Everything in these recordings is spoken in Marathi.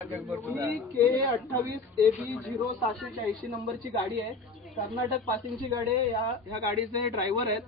ही K28AB0680 नंबरची गाडी आहे. कर्नाटक पासिंगची गाडी आहे. ह्या गाडीचे ड्रायव्हर आहेत.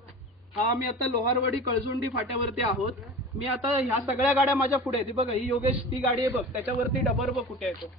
हा आम्ही आता लोहारवाडी कळजुंडी फाट्यावरती आहोत. मी आता ह्या सगळ्या गाड्या माझ्या पुढे आहेत. बघा ही योगेश ती गाडी आहे बघ, त्याच्यावरती डबर बघ कुठे आहे तो.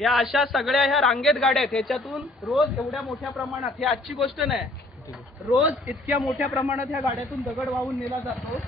या अशा सगळ्या ह्या रांगेत गाड्या आहेत. ह्याच्यातून रोज एवढ्या मोठ्या प्रमाणात, ही आजची गोष्ट नाही, रोज इतक्या मोठ्या प्रमाणात ह्या गाड्यातून दगड वाहून नेला जातो.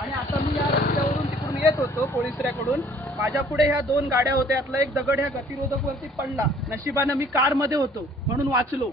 आणि आता मी या रस्त्यावरून तिकडून येत होतो पोलिसऱ्याकडून. माझ्या पुढे ह्या दोन गाड्या होत्या, यातला एक दगड ह्या गतिरोधक वरती पडला. नशिबाने मी कार मध्ये होतो म्हणून वाचलो.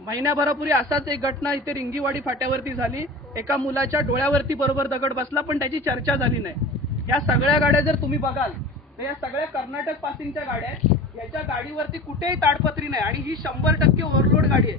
महिन्याभरापूर्वी असाच एक घटना इथे रिंगीवाडी फाट्यावरती झाली. एका मुलाच्या डोळ्यावरती बरोबर दगड बसला, पण त्याची चर्चा झाली नाही. या सगळ्या गाड्या जर तुम्ही बघाल तर या सगळ्या कर्नाटक पासिंगच्या गाड्या आहेत. याच्या गाडीवरती कुठेही ताडपत्री नाही आणि ही 100% ओव्हरलोड गाडी आहे.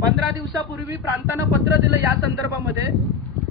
15 दिवसापूर्वी प्रांतानं पत्र दिलं या संदर्भामध्ये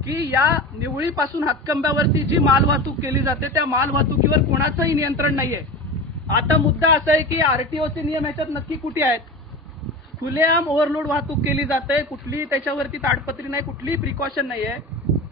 की या निवळीपासून हातकंब्यावरती जी मालवाहतूक केली जाते त्या मालवाहतुकीवर कोणाचंही नियंत्रण नाहीये. आता मुद्दा असा आहे की आरटीओचे नियम ह्याच्यात नक्की कुठे आहेत. खुलेआम ओव्हरलोड वाहतूक केली जाते, कुठलीही त्याच्यावरती ताडपत्री नाही, कुठलीही प्रिकॉशन नाहीये.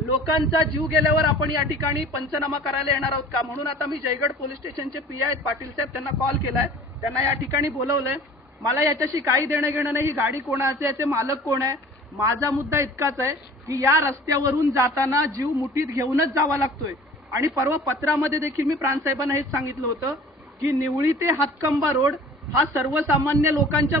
लोकांचा जीव गेल्यावर आपण या ठिकाणी पंचनामा करायला येणार आहोत का, म्हणून आता मी जयगड पोलीस स्टेशनचे पी आहेत पाटील साहेब, त्यांना कॉल केलाय, त्यांना या ठिकाणी बोलवलंय. मला याच्याशी काही देणं घेणं नाही. ही गाडी कोणाची, याचे मालक कोण आहे. माझा मुद्दा इतकाच आहे की या रस्त्यावरून जाताना जीव मुठीत घेऊनच जावा लागतोय. आणि परवा पत्रामध्ये देखील मी प्रांतसाहेबांना हेच सांगितलं होतं की निवळी ते हातकंबा रोड हा सर्वसामान्य लोकांच्या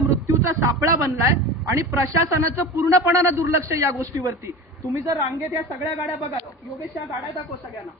मृत्यूचा सापळा बनलाय आणि प्रशासनाचं पूर्णपणानं दुर्लक्ष या गोष्टीवरती. तुम्ही जर रांगेत या सगळ्या गाड्या बघा, योगेश या गाड्या दाखव सगळ्यांना.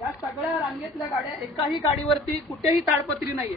या सगळ्या रांगेतल्या गाड्या, एकाही गाडीवरती कुठेही ताडपत्री नाहीये,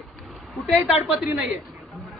कुठेही ताडपत्री नाहीये.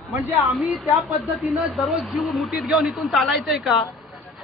म्हणजे आम्ही त्या पद्धतीनं दररोज जीव मुठीत घेऊन इथून चालायचंय का.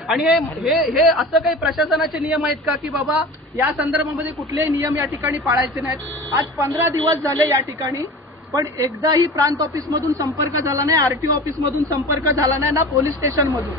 आणि हे असं काही प्रशासनाचे नियम आहेत का की बाबा या संदर्भामध्ये कुठलेही नियम या ठिकाणी पाळायचे नाहीत. आज 15 दिवस झाले या ठिकाणी, पण एकदाही प्रांत ऑफिसमधून संपर्क झाला नाही, आरटीओ ऑफिसमधून संपर्क झाला नाही, ना पोलीस स्टेशनमधून.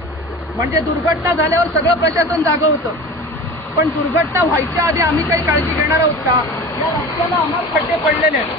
म्हणजे दुर्घटना झाल्यावर सगळं प्रशासन जागं होतं, पण दुर्घटना व्हायच्या आधी आम्ही काही काळजी घेणार आहोत का. या रस्त्याला आम्हाला खड्डे पडलेले आहेत.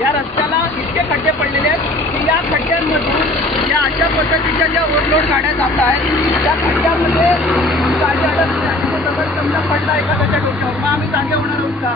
या रस्त्याला इतके खड्डे पडलेले आहेत की या खड्ड्यांमधून या अशा पद्धतीच्या ज्या ओव्हरलोड गाड्या जात आहेत त्या खड्ड्यामध्ये गाडी अडकली, दगड समजा पडला एखाद्याच्या डोक्यावर, मग आम्ही जागे होणार आहोत का.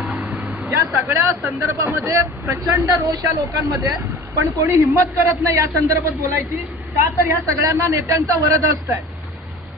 या सगळ्या संदर्भामध्ये प्रचंड रोष या लोकांमध्ये, पण कोणी हिंमत करत नाही या संदर्भात बोलायची का, तर ह्या सगळ्यांना नेत्यांचा वरदहस्त आहे.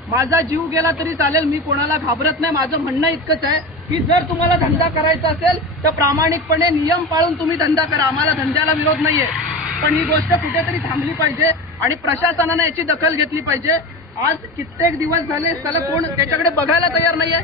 माझा जीव गेला तरी चालेल, मी कोणाला घाबरत नाही. माझं म्हणणं इतकंच आहे की जर तुम्हाला धंदा करायचा असेल तर प्रामाणिकपणे नियम पाळून तुम्ही धंदा करा. आम्हाला धंद्याला विरोध नाहीये, पण ही गोष्ट कुठेतरी थांबली पाहिजे आणि प्रशासनाने याची दखल घेतली पाहिजे. आज कित्येक दिवस झाले त्याला कोण त्याच्याकडे बघायला तयार नाहीये.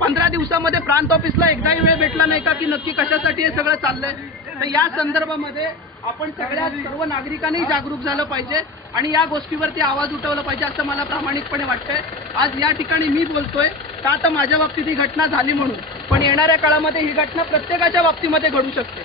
15 दिवसामध्ये प्रांत ऑफिसला एकदाही वेळ भेटला नाही का की नक्की कशासाठी हे सगळं चाललंय. तर या संदर्भामध्ये आपण सर्व नागरिकांनी जागरूक झालं पाहिजे आणि या गोष्टीवरती आवाज उठवला पाहिजे असं मला प्रामाणिकपणे वाटतंय. आज या ठिकाणी मी बोलतोय का तर माझ्या बाबतीत ही घटना झाली म्हणून, पण येणाऱ्या काळामध्ये ही घटना प्रत्येकाच्या बाबतीमध्ये घडू शकते.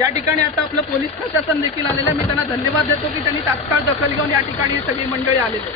या ठिकाणी आता आपलं पोलीस प्रशासन देखील आलेलं आहे. मी त्यांना धन्यवाद देतो की त्यांनी तात्काळ दखल घेऊन या ठिकाणी सगळी मंडळी आलेली.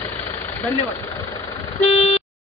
धन्यवाद.